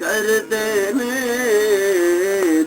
कर देने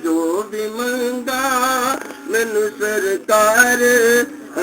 जो भी मंगा मैनू सरकार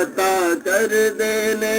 अता कर देने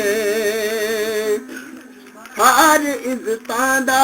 हर इज्जतां दा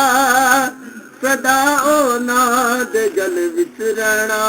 सदा ओना दे गल विच रहना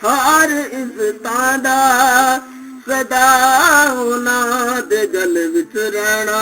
हर इज्जतां दा सदा ओना दे गल विच रहना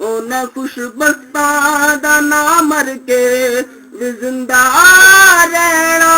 ओना खुशबख्तां दा ना मर के भी जिंदा रहना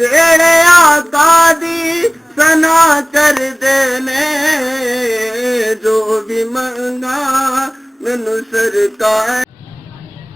जेड़े आका दी सना कर देने जो भी मंगा मैनू सरकार।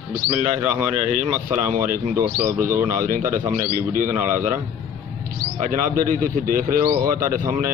बिस्मिल्लाहिर्रहमानिर्रहीम अस्सलाम वालेकुम दोस्तों और बुजुर्ग नाज़रीन तुहाडे सामने अगली वीडियो दे नाल हाज़र हां। जनाब जी तुसीं देख रहे हो और तुहाडे सामने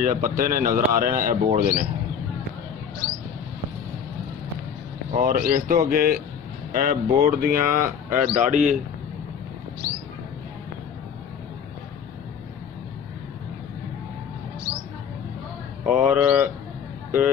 जो पत्ते ने नज़र आ रहे हैं बोर्ड दे ने और इस तो अगे बोर्ड दियां दाड़ी और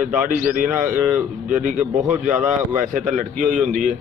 दाड़ी जी ना जी कि बहुत ज़्यादा वैसे तो लटकी हुई होंगी है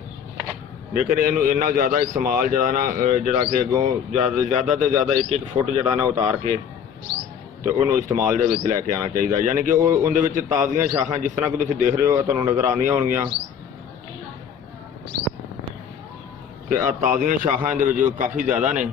लेकिन इनू इन्ना ज़्यादा इस्तेमाल जरा ना जरा कि अगों ज़्यादा तो ज़्यादा एक फुट जरा ना उतार के तो उन्होंने इस्तेमाल दे विच लैके आना चाहिए। यानी कि उहदे विच ताज़ियां शाखां जिस तरह कि तुसीं देख रहे हो तुहानूं नज़र आनियां होणगियां कि ताज़ियां शाखां इहदे विच काफ़ी ज़्यादा ने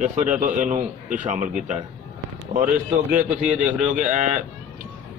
इस वजह तो इनू शामिल किया है। और इस तो अगे तुसीं ये देख रहे हो कि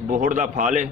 बोहड़ का फल है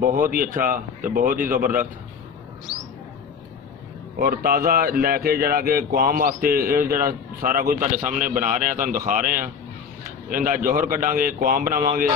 बहुत ही अच्छा तो बहुत ही ज़बरदस्त और ताज़ा लैके जरा कि कौम वास्ते ये जरा सारा कुछ तुहाडे सामने बना रहे हैं तुहानूं दिखा रहे हैं इनका जोहर कड्डांगे कौम बनावांगे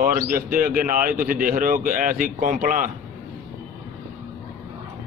और जिस दे अगे नाल ही तुसीं देख रहे हो कि ऐसी कौंपलां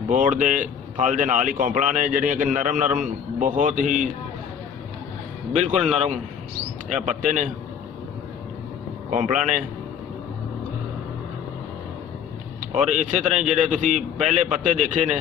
बोर्ड दे फल दे नाल ही कौंपलां ने जिहड़ियां कि नरम नरम बहुत ही बिल्कुल नरम यह पत्ते ने कौंपलां ने और इस तरह जिहड़े तुसीं पहले पत्ते देखे ने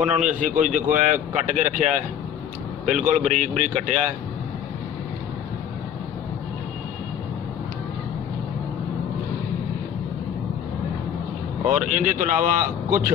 उन्होंने असीं कोई देखो है कट के रखा है बिल्कुल बरीक बरीक कटिया है और इनके तो अलावा कुछ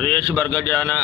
रेश बर्गर जो ना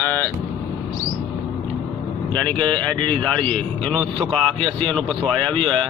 यानी कि जी दाड़ी है इनू सुका के असी इनू पसवाया भी होया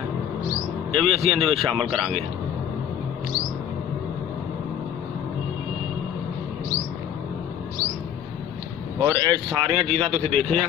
ये भी असी इहदे विच शामिल करांगे। और ये सारिया चीज़ां तुसीं देखियां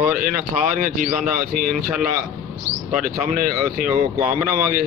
और इन्हां सारिया चीज़ों का असी इंशाअल्लाह तुहाडे सामने असी कौम बनावांगे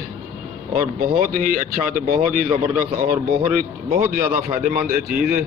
और बहुत ही अच्छा तो बहुत ही ज़बरदस्त और बहुत ज़्यादा फायदेमंद ये चीज़ है।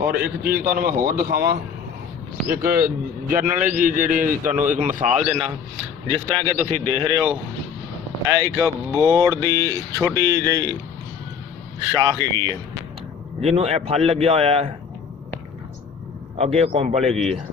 और एक चीज़ तुहानूं मैं होर दिखावां एक जर्नल जी जी तुहानूं एक मिसाल देना जिस तरह के तुसीं देख रहे हो यह एक बोर्ड की छोटी जी शाख हैगी है जिन्हों यह फल लग्या होया है अगे कौंपल हैगी है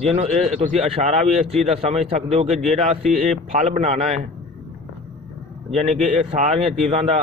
जिन्हों ये तुसीं इशारा भी इस चीज़ का समझ सकते हो कि जिहड़ा असीं ये फल बनाना है यानी कि ये सारिया चीज़ों का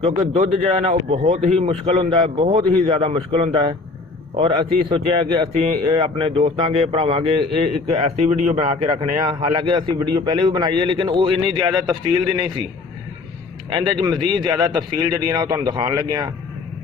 क्योंकि दुध जो ना बहुत ही मुश्किल होंदा है बहुत ही ज़्यादा मुश्किल होंदा है और असी सोचा कि असी अपने दोस्तों के भरावां के एक ऐसी वीडियो बना के रखने हालांकि असी वीडियो पहले भी बनाई है लेकिन वो इन्नी ज़्यादा तफसील की नहीं सी इहदे मज़ीद ज़्यादा तफसील जी ना तुहानूं दिखाण लगे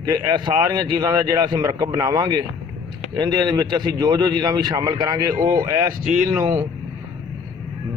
कि सारिया चीज़ों का जिहड़ा असी मरकब बनावांगे इहदे विच असी जो चीज़ां भी शामिल करांगे वो इस चीज़ नूं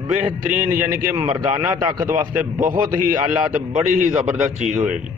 बेहतरीन यानी कि मर्दाना ताकत वास्ते बहुत ही आला तो बड़ी ही ज़बरदस्त चीज़ होएगी।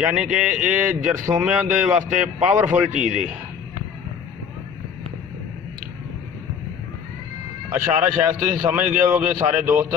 यानी कि ये जरसूमियों के वास्ते पावरफुल चीज़ है। इशारा शायद तुम समझ गए होगे सारे दोस्त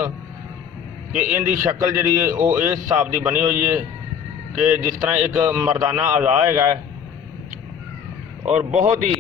कि इनकी शक्ल जी वो इस हिसाब की बनी हुई है कि जिस तरह एक मर्दाना अज़ा है और बहुत ही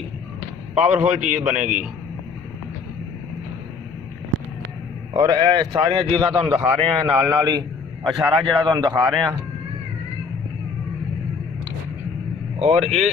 पावरफुल चीज़ बनेगी। और यह सारिया चीज़ां तुहानूं दिखा रहे हैं नाल ही इशारा जिहड़ा तुहानूं दिखा रहे हैं और ये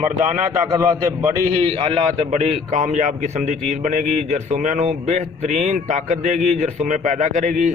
मर्दाना ताकत वास्ते बड़ी ही आला तो बड़ी कामयाब किस्म की चीज़ बनेगी। जरसूमियां नूं बेहतरीन ताकत देगी जरसूमे पैदा करेगी।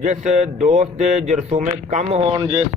जिस दोस्त के जरसूमे कम होण जिस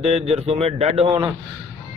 दे जरसूमे डैड होण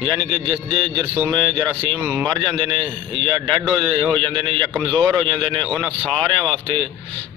ਯਾਨੀ ਕਿ ਜਿਸ ਦੇ ਜਰਸੂਮੇ ਜਰਾਸੀਮ ਮਰ ਜਾਂਦੇ ਨੇ ਜਾਂ ਡੈੱਡ ਹੋ ਜਾਂਦੇ ਨੇ ਜਾਂ ਕਮਜ਼ੋਰ ਹੋ ਜਾਂਦੇ ਨੇ, ਉਹਨਾਂ ਸਾਰਿਆਂ ਵਾਸਤੇ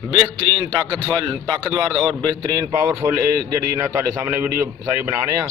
ਬਿਹਤਰੀਨ ਤਾਕਤਵਰ ਔਰ ਬਿਹਤਰੀਨ ਪਾਵਰਫੁਲ ਇਹ ਜਿਹੜੀ ਨਾ ਤੁਹਾਡੇ ਸਾਹਮਣੇ ਵੀਡੀਓ ਸਾਰੀ ਬਣਾਉਣੇ ਆ।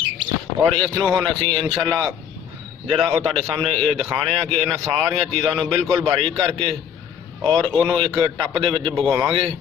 ਔਰ ਇਸ ਨੂੰ ਹੁਣ ਅਸੀਂ ਇਨਸ਼ਾਅੱਲਾ ਜਿਹੜਾ ਉਹ ਤੁਹਾਡੇ ਸਾਹਮਣੇ ਇਹ ਦਿਖਾਣੇ ਆ ਕਿ ਇਹਨਾਂ ਸਾਰੀਆਂ ਚੀਜ਼ਾਂ ਨੂੰ ਬਿਲਕੁਲ ਬਾਰੀਕ ਕਰਕੇ ਔਰ ਉਹਨੂੰ ਇੱਕ ਟੱਪ ਦੇ ਵਿੱਚ ਭਿਗੋਵਾਂਗੇ।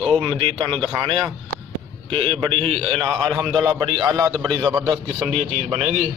ਉਹ ਮਜ਼ੀਦ ਤੁਹਾਨੂੰ ਦਿਖਾਣੇ ਆ ਕਿ ਇਹ ਬੜੀ ਹੀ ਅਲਹਮਦੁਲਿਲਾ ਬੜੀ ਆਲਾ ਤੇ ਬੜੀ ਜ਼ਬਰਦਸਤ ਕਿਸਮ ਦੀ ਇਹ ਚੀਜ਼ ਬਣੇਗੀ।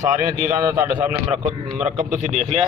ਸਾਰੀਆਂ ਚੀਜ਼ਾਂ ਦਾ ਤੁਹਾਡੇ ਸਾਹਮਣੇ ਮਰਕਬ ਤੁਸੀਂ ਦੇਖ ਲਿਆ।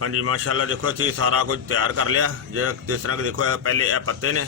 ਹਾਂਜੀ ਮਾਸ਼ਾਅੱਲਾ ਦੇਖੋ ਅਸੀਂ ਸਾਰਾ ਕੁਝ ਤਿਆਰ ਕਰ ਲਿਆ। ਜਿਸ ਤਰ੍ਹਾਂ ਕਿ ਦੇਖੋ ਪਹਿਲੇ ਇਹ ਪੱਤੇ ਨੇ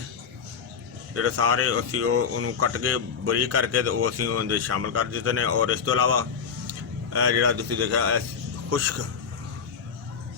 ਜਿਹੜੇ ਸਾਰੇ ਅਸੀਂ ਉਹਨੂੰ ਕੱਟ ਕੇ ਬਰੀਕ ਕਰਕੇ ਤੇ ਉਹ ਅਸੀਂ ਉਹਦੇ ਸ਼ਾਮਲ ਕਰ ਦਿੱਤੇ ਨੇ। ਔਰ ਇਸ ਤੋਂ ਇਲਾਵਾ ਇਹ ਜਿਹੜਾ ਤੁਸੀਂ ਦੇਖਿਆ ਇਹ ਖੁਸ਼ਕ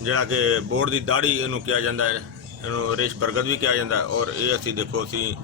ਜਿਹੜਾ ਕਿ ਬੋਰਡ ਦੀ ਦਾੜੀ ਇਹਨੂੰ ਕਿਹਾ ਜਾਂਦਾ ਹੈ, ਇਹਨੂੰ ਰੇਸ਼ ਬਰਗਦ ਵੀ ਕਿਹਾ ਜਾਂਦਾ। ਔਰ ਇਹ ਅਸੀਂ ਦੇਖੋ ਅਸੀਂ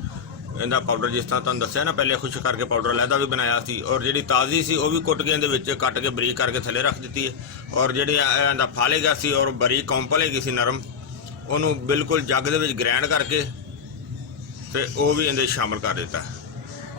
ਇਹਦਾ ਪਾਊਡਰ ਜਿਸ ਤਰ੍ਹਾਂ ਤੁਹਾਨੂੰ ਦੱਸਿਆ ਨਾ ਪਹਿਲੇ ਖੁਸ਼ਕ ਕਰਕੇ ਪਾਊਡਰ ਲਹਿਦਾ ਵੀ ਬਣਾਇਆ ਸੀ। ਔਰ ਜਿਹੜੀ ਤਾਜ਼ੀ ਸੀ ਉਹ ਵੀ ਕੁੱਟ ਕੇ ਇਹਦੇ ਵਿੱਚ ਕੱਟ ਕੇ ਬਰੀਕ ਕਰਕੇ ਥੱਲੇ ਰੱਖ ਦਿੱਤੀ ਹੈ। ਔਰ ਜਿਹੜੀ ਇਹਦਾ ਫਾਲੇਗਾ ਸੀ ਔਰ ਬਰੀਕ ਕੌਂਪਲ ਹੈਗੀ ਸੀ ਨਰਮ, ਉਹਨੂੰ ਬਿਲਕੁਲ ਜੱਗ ਦੇ ਵਿੱਚ ਗ੍ਰੈਂਡ ਕਰਕੇ ਤੇ ਉਹ ਵੀ ਇਹਦੇ ਸ਼ਾਮਲ ਕਰ ਦਿੱਤਾ।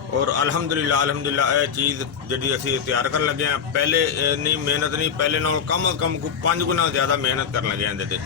ਔਰ ਅਲਹਮਦੁਲਿਲਾ ਇਹ ਚੀਜ਼ ਜਿਹੜੀ ਅਸੀਂ ਤਿਆਰ ਕਰਨ ਲੱਗੇ ਹਾਂ, ਪਹਿਲੇ ਇੰਨੀ ਮਿਹਨਤ ਨਹੀਂ, ਪਹਿਲੇ ਨਾਲੋਂ ਕਮ 5 ਗੁਣਾ ਜ਼ਿਆਦਾ ਮਿਹਨਤ ਕਰਨ ਲੱਗੇ ਇਹਦੇ 'ਤੇ।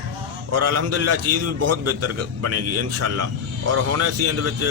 ਔਰ ਅਲਹਮਦੁਲਿਲਾ ਚੀਜ਼ ਵੀ ਬਹੁਤ ਬਿਹਤਰ ਬਣੇਗੀ ਇਨਸ਼ਾਅੱਲਾ। ਔਰ ਹੁਣ ਅਸੀਂ ਇਹਦੇ ਵਿੱਚ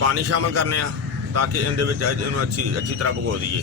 ਪਾਣੀ ਸ਼ਾਮਲ ਕਰਨੇ ਆ ਤਾਂ ਕਿ ਇਹਦੇ ਵਿੱਚ ਇਹਨੂੰ ਅੱਛੀ ਤਰ੍ਹਾਂ ਭਗੋ ਦਈਏ।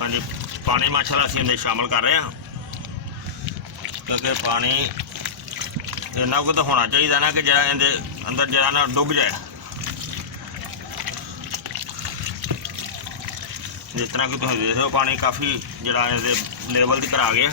ਹਾਂਜੀ ਪਾਣੀ ਮਾਸ਼ਾਅੱਲਾ ਅਸੀਂ ਇਹਦੇ ਸ਼ਾਮਲ ਕਰ ਰਹੇ ਹਾਂ ਕਿਉਂਕਿ ਪਾਣੀ ਇੰਨਾ ਕੁ ਤਾਂ ਹੋਣਾ ਚਾਹੀਦਾ ਨਾ ਕਿ ਜਿਹੜਾ ਇਹਦੇ ਅੰਦਰ ਜਿਹੜਾ ਨਾ ਡੁੱਬ ਜਾਏ। ਜਿਸ ਤਰ੍ਹਾਂ ਕਿ ਤੁਸੀਂ ਦੇਖ ਰਹੇ ਹੋ ਪਾਣੀ ਕਾਫੀ ਜਿਹੜਾ ਇਹਦੇ ਲੈਵਲ ਦੀ ਤਰ੍ਹਾਂ ਆ ਗਿਆ।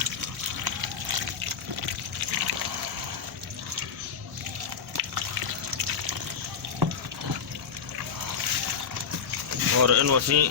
ਔਰ ਇਹਨੂੰ ਅਸੀਂ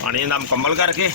ਪਾਣੀ ਦਾ ਮੁਕੰਮਲ ਕਰਕੇ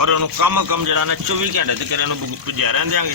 ਔਰ ਉਹਨੂੰ ਕਮ ਜਿਹੜਾ ਨਾ 24 ਘੰਟੇ ਤੱਕ ਇਹਨੂੰ ਭਿੱਜਿਆ ਰਹਿਣ ਦਿਆਂਗੇ।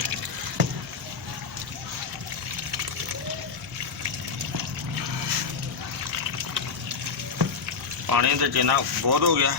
ਪਾਣੀ ਦੇ ਚੇਨਾ ਬਹੁਤ ਹੋ ਗਿਆ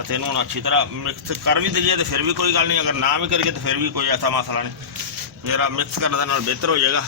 ਅਤੇ ਇਹਨੂੰ ਹੁਣ ਅੱਛੀ ਤਰ੍ਹਾਂ ਮਿਕਸ ਕਰ ਵੀ ਦਈਏ ਤੇ ਫਿਰ ਵੀ ਕੋਈ ਗੱਲ ਨਹੀਂ, ਅਗਰ ਨਾ ਵੀ ਕਰੀਏ ਤਾਂ ਫਿਰ ਵੀ ਕੋਈ ਐਸਾ ਮਸਲਾ ਨਹੀਂ। ਮੇਰਾ ਮਿਕਸ ਕਰਨ ਦੇ ਨਾਲ ਬਿਹਤਰ ਹੋ ਜਾਏਗਾ।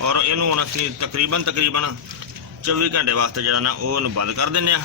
ਔਰ ਇਹਨੂੰ ਹੁਣ ਅਸੀਂ ਤਕਰੀਬਨ 24 ਘੰਟੇ ਵਾਸਤੇ ਜਿਹੜਾ ਨਾ ਉਹ ਇਹਨੂੰ ਬੰਦ ਕਰ ਦਿੰਦੇ ਆ।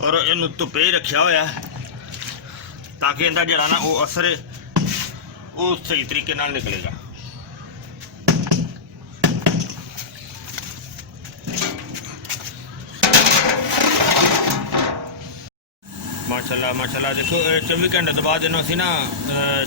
ਔਰ ਇਹਨੂੰ ਧੁੱਪੇ ਹੀ ਰੱਖਿਆ ਹੋਇਆ ਤਾਂ ਕਿ ਇਹਦਾ ਜਿਹੜਾ ਨਾ ਉਹ ਅਸਰ ਉਹ ਸਹੀ ਤਰੀਕੇ ਨਾਲ ਨਿਕਲੇਗਾ। ਮਾਸ਼ਾਅੱਲਾ ਦੇਖੋ 24 ਘੰਟੇ ਤੋਂ ਬਾਅਦ ਇਹਨੂੰ ਅਸੀਂ ਨਾ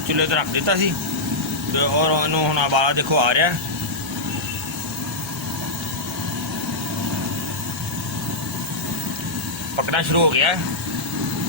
ਚੁੱਲ੍ਹੇ 'ਤੇ ਰੱਖ ਦਿੱਤਾ ਸੀ ਤੇ ਔਰ ਇਹਨੂੰ ਹੁਣ ਉਬਾਲਾ ਦੇਖੋ ਆ ਰਿਹਾ। ਪਕਣਾ ਸ਼ੁਰੂ ਹੋ ਗਿਆ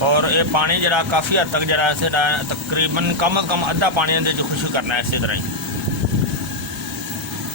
ਔਰ ਇਹ ਪਾਣੀ ਜਿਹੜਾ ਕਾਫੀ ਹੱਦ ਤੱਕ ਜਿਹੜਾ ਸਾਡਾ ਤਕਰੀਬਨ ਕਮ ਅੱਧਾ ਪਾਣੀ ਇਹਦੇ 'ਚ ਖੁਸ਼ਕ ਕਰਨਾ ਇਸੇ ਤਰ੍ਹਾਂ ਹੀ।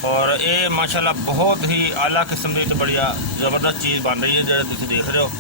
ਔਰ ਇਹ ਮਾਸ਼ਾਅੱਲਾ ਬਹੁਤ ਹੀ ਆਲਾ ਕਿਸਮ ਦੀ ਤੇ ਬੜੀਆ ਜ਼ਬਰਦਸਤ ਚੀਜ਼ ਬਣ ਰਹੀ ਹੈ ਜਿਹੜਾ ਤੁਸੀਂ ਦੇਖ ਰਹੇ ਹੋ।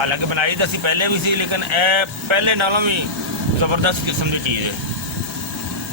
ਹਾਲਾਂਕਿ ਬਣਾਈ ਤਾਂ ਅਸੀਂ ਪਹਿਲੇ ਵੀ ਸੀ ਲੇਕਿਨ ਇਹ ਪਹਿਲੇ ਨਾਲੋਂ ਵੀ ਜ਼ਬਰਦਸਤ ਕਿਸਮ ਦੀ ਚੀਜ਼ ਹੈ।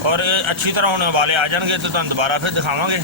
ਔਰ ਇਹ ਅੱਛੀ ਤਰ੍ਹਾਂ ਹੁਣ ਉਬਾਲੇ ਆ ਜਾਣਗੇ ਤਾਂ ਤੁਹਾਨੂੰ ਦੁਬਾਰਾ ਫਿਰ ਦਿਖਾਵਾਂਗੇ।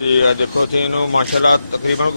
जी देखो असीं इहनूं माशाअल्लाह तकरीबन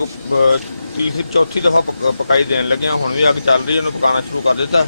तीसरी चौथी दफ़ा पकाई देन लगे हुण भी अग चल रही है, पकाना शुरू कर दिता।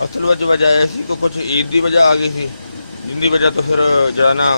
असल वजह यह सी कि कुछ ईद की वजह आ गई थी जिनकी वजह तो फिर जो है ना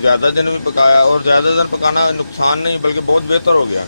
ज़्यादा दिन भी पकाया और ज़्यादा दिन पकाना नुकसान नहीं बल्कि बहुत बेहतर हो गया।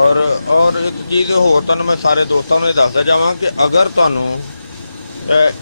और एक चीज़ होर तुहानूं मैं सारे दोस्तों को दसदा जावां कि अगर तुहानूं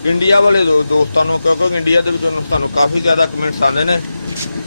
इंडिया वाले दोस्तों को, क्योंकि इंडिया के तुहानूं काफ़ी ज़्यादा कमेंट्स आते हैं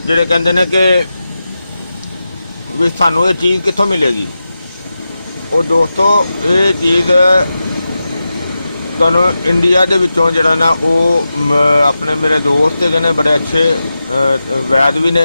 जिहड़े कहंदे ने कि भी सानू ये चीज़ कितों मिलेगी। और दोस्तों ये चीज़ तुहानूं इंडिया के विचों जिहड़ा ना वो अपने मेरे दोस्त है ने बड़े अच्छे वैद भी ने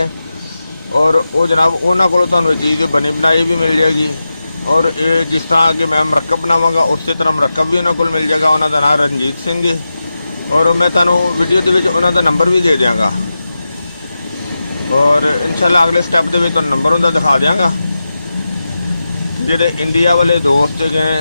और वो जनाब उन्होंने को तुहानूं चीज़ बनी बनाई भी मिल जाएगी। और ये जिस तरह कि मैं मरकब बनावांगा उस तरह मरकब भी उन्होंने को मिल जाएगा। उन्होंने नाम रणजीत सिंह जी और मैं तुहानूं वीडियो के विच उन्होंने नंबर भी दे देंगा और इंशाअल्लाह अगले स्टैप के नंबर उनका दिखा देंगा। ਜਿਹੜੇ ਇੰਡੀਆ ਵਾਲੇ ਦੋਸਤ ਨੇ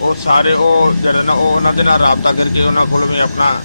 ਉਹ ਸਾਰੇ ਉਹ ਜਿਹੜੇ ਨਾ ਉਹ ਉਹਨਾਂ ਦੇ ਨਾਲ ਰਾਬਤਾ ਕਰਕੇ ਉਹਨਾਂ ਕੋਲ ਵੀ ਆਪਣਾ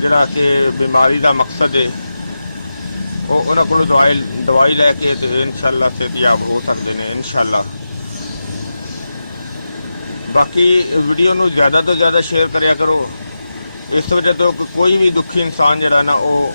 ਜਿਹੜਾ ਕਿ ਬਿਮਾਰੀ ਦਾ ਮਕਸਦ ਹੈ ਉਹ ਉਹਨਾਂ ਕੋਲ ਦਵਾਈ ਲੈ ਕੇ ਤੇ ਇਨਸ਼ਾਅੱਲਾ ਸਿਹਤਯਾਬ ਹੋ ਸਕਦੇ ਨੇ ਇਨਸ਼ਾਅੱਲਾ। ਬਾਕੀ ਵੀਡੀਓ ਨੂੰ ਜ਼ਿਆਦਾ ਤੋਂ ਜ਼ਿਆਦਾ ਸ਼ੇਅਰ ਕਰਿਆ ਕਰੋ, ਇਸ ਵਜ੍ਹਾ ਤੋਂ ਕੋਈ ਵੀ ਦੁਖੀ ਇਨਸਾਨ ਜਿਹੜਾ ਨਾ ਉਹ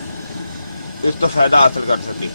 ਇਸ ਤੋਂ ਫਾਇਦਾ ਹਾਸਲ ਕਰ ਸਕੇ।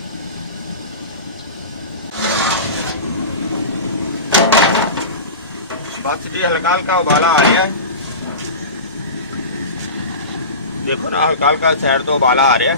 बस जी हल्का हल्का उबाला आ रहा है, देखो ना हल्का हल्का साइड तो उबाला आ रहा है।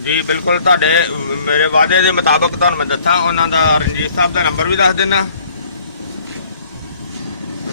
जी बिल्कुल तुहाडे मेरे वादे के मुताबिक तुहानूं मैं दस्सां उन्हां दा रंजीत साहब का नंबर भी दस देना।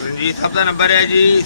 रंजीत साहब का नंबर है जी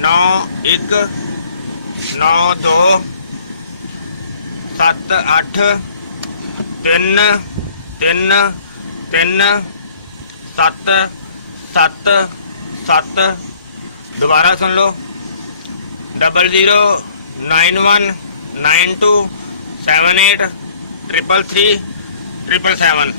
09192783377। दोबारा सुन लो 009192783377।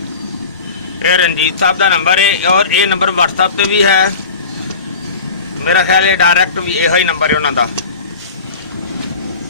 ये रंजीत साहब का नंबर है और ये नंबर व्हाट्सएप पे भी है, मेरा ख्याल है डायरैक्ट भी यही नंबर है उन्होंने।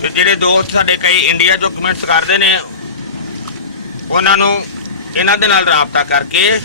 तो ਜਿਹੜੇ ਦੋਸਤ ਸਾਡੇ ਕਈ ਇੰਡੀਆ ਤੋਂ ਕਮੈਂਟਸ ਕਰਦੇ ਨੇ ਉਹਨਾਂ ਨੂੰ ਇਹਨਾਂ ਦੇ ਨਾਲ ਰਾਬਤਾ ਕਰਕੇ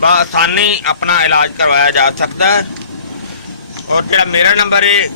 ਬਆਸਾਨੀ ਆਪਣਾ ਇਲਾਜ ਕਰਵਾਇਆ ਜਾ ਸਕਦਾ ਹੈ। ਔਰ ਜਿਹੜਾ ਮੇਰਾ ਨੰਬਰ ਹੈ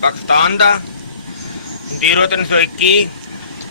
ਪਾਕਿਸਤਾਨ ਦਾ 0321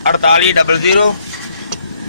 4800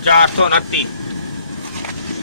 429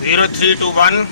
0321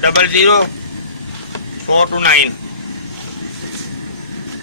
4800 429।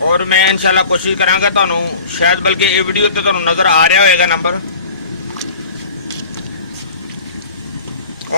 और मैं इंशाल्लाह कोशिश करांगा तुहानू शायद बल्कि ये वीडियो तो तुहानू नज़र आ रहा होएगा नंबर।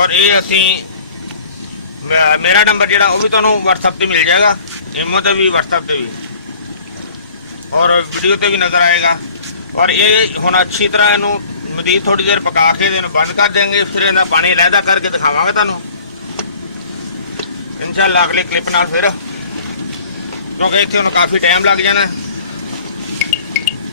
और ये असी मेरा नंबर जिहड़ा वो भी तुहानू व्हाट्सएप पे मिल जाएगा, इमो ते भी व्हाट्सएप पे भी और वीडियो ते भी नज़र आएगा। और ये हुण अच्छी तरह इनू मजीद थोड़ी देर पका के बंद कर देंगे, फिर इन्हें पानी लहदा करके दिखावांगे तुहानू इंशाल्लाह अगले क्लिप नाल फिर, क्योंकि इत्थे हुण काफ़ी टाइम लग जाना।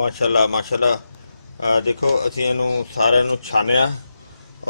माशाल्लाह माशाल्लाह देखो असीं इहनूं सारिਆਂ ਨੂੰ छानिया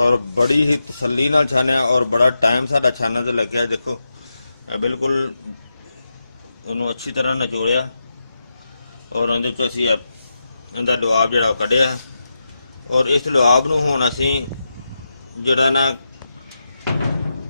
और बड़ी ही तसल्ली नाल छानिया और बड़ा टाइम साडा छानने ते लग्या। देखो बिल्कुल इहनूं अच्छी तरह निचोड़िया और उहदे च असीं इहदा लुआब जिहड़ा कढिया और इस लुआब नूं हुण असीं जिहड़ा ना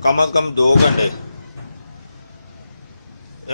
कम अज कम 2 घंटे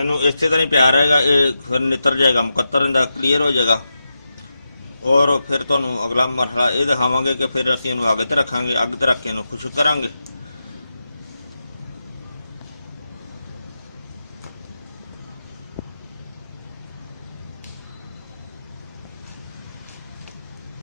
इनू इस तरह ही प्यार रहेगा, ये फिर नितर जाएगा, मुकत्तर इनका क्लीयर हो जाएगा। और फिर तो अगला मरहला ये दिखावांगे कि फिर असीं इनू अग ते रखांगे, अग ते रख के इनू खुश करांगे।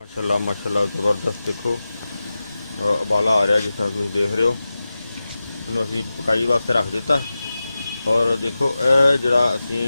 माशाल्लाह माशाल्लाह ज़बरदस्त देखो उबाला आ रहा है जिस तरह तुम देख रहे हो। असीं पकाई वास्ते रख दिता और देखो जरा असीं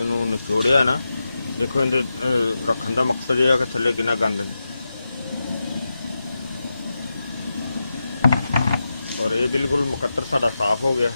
इनू निचोड़िया ना, देखो इनके रखने का मकसद यह है कि थले कितना गंद है। और ये बिल्कुल मुकत्तर साडा साफ हो गया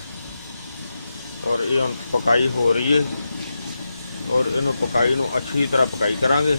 और ये हम पकाई हो रही है और इन पकाई नू अच्छी तरह पकाई करांगे।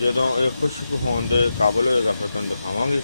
जो ये खुश्क होने के काबिल होएगा फिर तुहानूं दिखावांगे।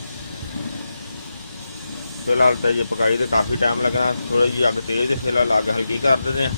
फिलहाल तो ये पकाई तो काफ़ी टाइम लगा, थोड़ी जी अग तेज है, फिलहाल अग हल्की कर देते हैं।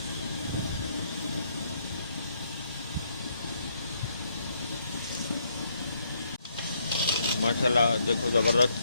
माशाल्लाह देखो ज़बरदस्त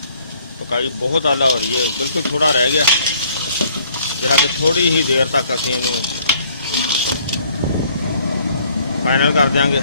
पकाई बहुत आला हो रही है, बिल्कुल थोड़ा रह गया जरा कि थोड़ी ही देर तक असीं इहनूं फाइनल कर देंगे।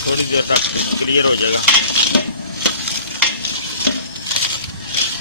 थोड़ी देर तक क्लियर हो जाएगा।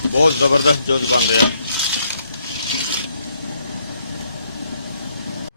बहुत ज़बरदस्त जोत बन गया।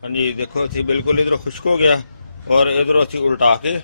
हाँ जी देखो असी बिल्कुल इधरों खुश्क हो गया और इधरों असी उल्टा के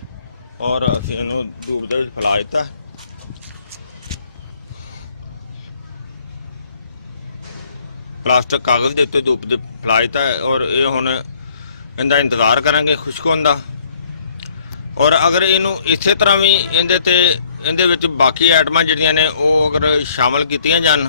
और असी इनू दूर दे फैला दिता। प्लास्टिक कागज़ के उत्ते धुप दे फैला दिता है और ये हुण इहदा इंतज़ार करांगे खुश्क होण दा। और अगर इनू इस तरह भी इहदे विच बाकी आइटमां जिहड़ियां ने वो अगर शामिल कीतियां जान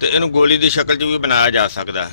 तो इनू गोली की शक्ल च भी बनाया जा सकता है।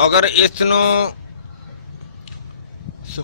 अगर इसनूं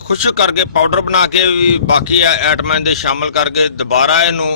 खुश्क करके पाउडर बना के भी बाकी आइटमां दे शामिल करके दोबारा इनू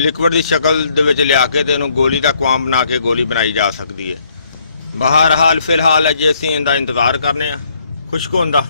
लिक्विड की शक्ल दे विच लिया के ते इनू गोली का क्वाम बना के गोली बनाई जा सकती है। बहरहाल फिलहाल अजे असीं इहदा इंतज़ार करने आ खुश्क होण दा।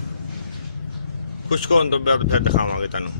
खुश्क होने तो बाद फिर दिखावांगे तुहानूं।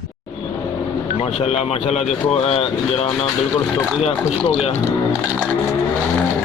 माशाल्लाह माशाल्लाह देखो जरा ना बिल्कुल सुक गया, खुश्क हो गया,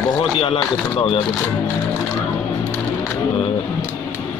बहुत ही आला किस्म का हो गया।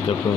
देखो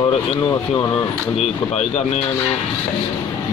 और इनू असीं हुण इहदी कुटाई करने इनू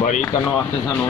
बारीक करने वास्ते सानूं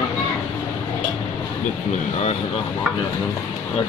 बिस्मिल्लाहिर्रहमानिर्रहीम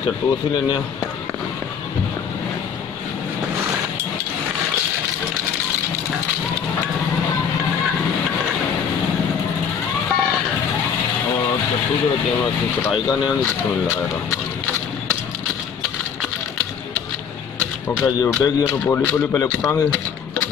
चट्टू असीं लैने चट्टू के बच्चे असीं कटाई करने बिस्मिल्लाहिर्रहमानिर्रहीम। ओके जी उडेगी इनू पोली पोली पहले कुटांगे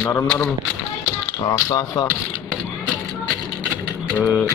नरम नरम आस्ता आस्ता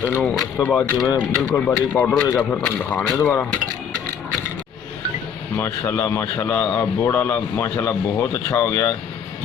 इनू उस तो बाद जिवें बिल्कुल बारीक पाउडर होएगा फिर तुहानूं दिखाने दोबारा। माशाल्लाह माशाल्लाह बोर्ड वाला माशाल्लाह बहुत अच्छा हो गया।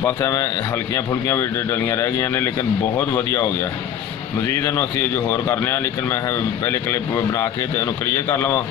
बस एवें हल्कियां फुल्कियां भी डलियां रह गई ने लेकिन बहुत वधिया हो गया। मजीद इनू असीं जो होर करने लेकिन मैं पहले क्लिप बना के तो इनू क्लीयर कर लवां।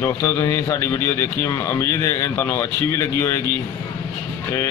दोस्तों तुसीं साडी वीडियो देखी उम्मीद है तुहानूं अच्छी भी लगी होएगी।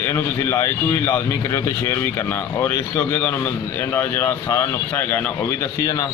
इनू तुसीं लाइक भी लाजमी करियो तो शेयर भी करना। और इस तो अगे तुहानूं इहदा जिहड़ा सारा नुस्खा है ना वो भी दसी जाना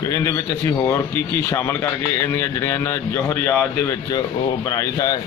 कि इहदे विच असीं होर की शामिल करके इहदियां जिहड़ियां ना जौहरियात दे विच वो बनाई दा है।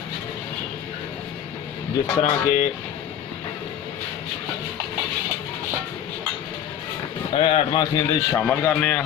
जिस तरह के आइटमां असीं इहदे शामिल करने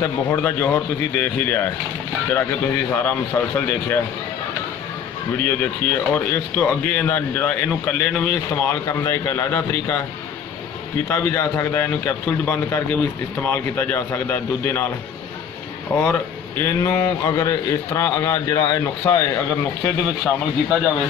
तो बोहड़ का जौहर तुसीं देख ही लिया है जिहड़ा कि तुसीं सारा मुसलसल देखिया वीडियो देखिए। और इस तो अगे इहदा जिहड़ा इहनूं कल्ले नूं भी इस्तेमाल करन दा एक अलहदा तरीका कीता भी जा सकता है। इनू कैप्सूल बंद करके भी इस्तेमाल किया जा सकता है दूध के नाल। और इनू अगर इस तरह अगर जिहड़ा नुस्खा है अगर नुस्खे दे विच शामिल किया जाए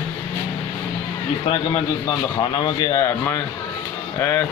जिस तरह कि मैं तुहानूं दिखाना वा कि आइटमां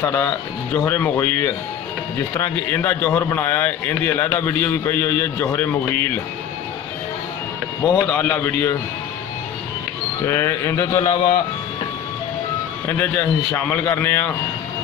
साडा जौहरे मुगील जिस तरह कि इहदा जौहर बनाया है इहदी अलहदा वीडियो भी पई हुई है जौहरे मुगील बहुत आला वीडियो। तो इहदे तो अलावा इहदे च असीं शामिल करने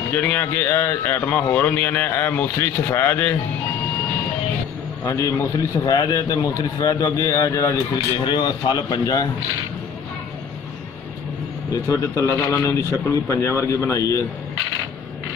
ਜਿਹੜੀਆਂ कि आइटमां होर होंदियां ने मूसली सफ़ैद है। हाँ जी मूसली सफ़ैद है तो मूसली सफ़ैद तो अगे जिहड़ा तुसीं देख रहे हो थल पंजा है। इस वजह तो अल्लाह ताला ने उनकी शक्ल भी पंजे वर्गी बनाई है।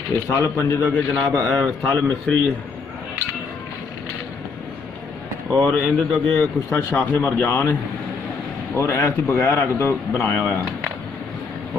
ये थल पंजे तो अगे जनाब थल मिस्री है। और इहदे तो अगे कुछ था शाखे मरजान है और ऐसी बगैर अग तो बनाया हुआ।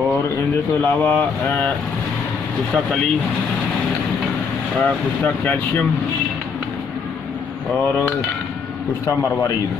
और इहदे तो अलावा कुश्ता कली कुश्ता कैल्शियम और कुश्ता मरवारीद।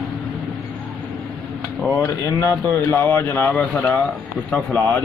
और इन्हां तो अलावा जनाब है साडा कुश्ता फलाद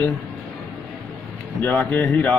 जरा कि हीरा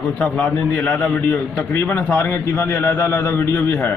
कुश्ता फलाद की अलहदा वीडियो तकरीबन सारिया चीज़ों की अलहदा वीडियो भी है।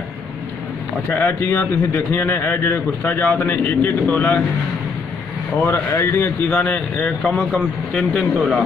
अच्छा यह चीज़ां तुसीं देखियां ने जिहड़े कुश्ता जात ने एक तोला और जिहड़ियां चीज़ां ने कम कम 3 तोला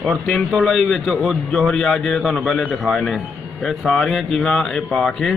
और 3 तोला ही विच वो जौहरियात जिहड़े तुहानूं पहले दिखाए ने ये सारियां चीज़ां ये पा के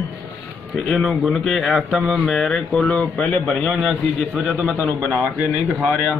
तो इनू गुन के इस टाइम मेरे को पहले बनिया हुई सी जिस वजह तो मैं तुहानूं बना के नहीं दिखा रहा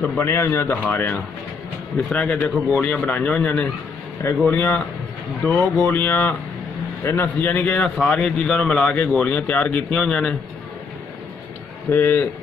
तो बनिया हुई दिखा रहा। जिस तरह के देखो गोलियां बनाई हुई ने ये गोलियां 2 गोलियां इन्हां यानी कि इन्हां सारियां चीज़ों मिला के गोलियां तैयार कीतियां हुई ने। तो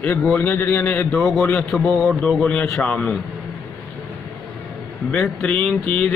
ये गोलियां जिहड़ियां ने 2 गोलियां सुबह और 2 गोलियां शाम नूं बेहतरीन चीज़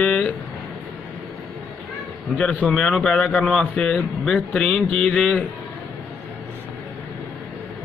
जरसूमियां नूं पैदा करने वास्ते बेहतरीन चीज़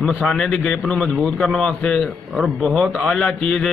मसाने की ग्रिप नूं मजबूत करने वास्ते और बहुत आला चीज़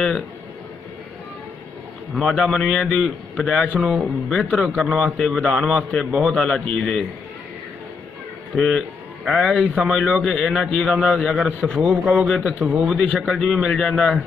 मादा मनवियां की पैदाइश नूं बेहतर करने वास्ते वधाउण वास्ते बहुत आला चीज़ है। तो यही समझ लो कि इन्हां चीज़ों का अगर सफूब कहोगे तो सफूब की शक्ल च भी मिल जाता है।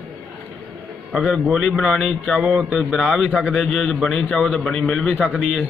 अगर गोली बनानी चाहो तो बना भी सकते जो बनी चाहो तो बनी मिल भी सकती है।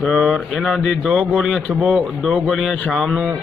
तो इन्हां दी 2 गोलियां सुबह 2 गोलियां शाम नूं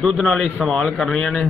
दुध नाल इस्तेमाल करनियां ने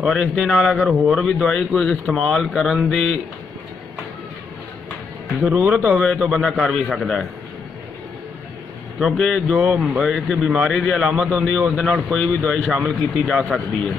ਔਰ ਇਸ ਦੇ ਨਾਲ ਅਗਰ ਹੋਰ ਵੀ ਦਵਾਈ ਕੋਈ ਇਸਤੇਮਾਲ ਕਰਨ ਦੀ ਜ਼ਰੂਰਤ ਹੋਵੇ ਤਾਂ ਬੰਦਾ ਕਰ ਵੀ ਸਕਦਾ ਹੈ, ਕਿਉਂਕਿ ਜੋ ਇੱਕ ਬਿਮਾਰੀ ਦੀ ਅਲਾਮਤ ਹੁੰਦੀ ਹੈ ਉਸ ਦੇ ਨਾਲ ਕੋਈ ਵੀ ਦਵਾਈ ਸ਼ਾਮਿਲ ਕੀਤੀ ਜਾ ਸਕਦੀ ਹੈ।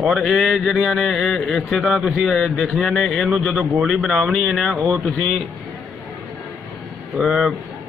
ਔਰ ਇਹ ਜਿਹੜੀਆਂ ਨੇ ਇਹ ਇਸੇ ਤਰ੍ਹਾਂ ਤੁਸੀਂ ਦੇਖੀਆਂ ਨੇ, ਇਹਨੂੰ ਜਦੋਂ ਗੋਲੀ ਬਣਾਉਣੀ ਹੈ ਨਾ, ਉਹ ਤੁਸੀਂ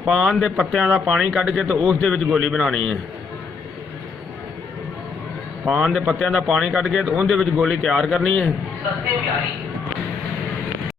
ਪਾਨ ਦੇ ਪੱਤਿਆਂ ਦਾ ਪਾਣੀ ਕੱਢ ਕੇ ਤੇ ਉਸ ਦੇ ਵਿੱਚ ਗੋਲੀ ਬਣਾਉਣੀ ਹੈ। ਪਾਨ ਦੇ ਪੱਤਿਆਂ ਦਾ ਪਾਣੀ ਕੱਢ ਕੇ ਤੇ ਉਹਦੇ ਵਿੱਚ ਗੋਲੀ ਤਿਆਰ ਕਰਨੀ ਹੈ।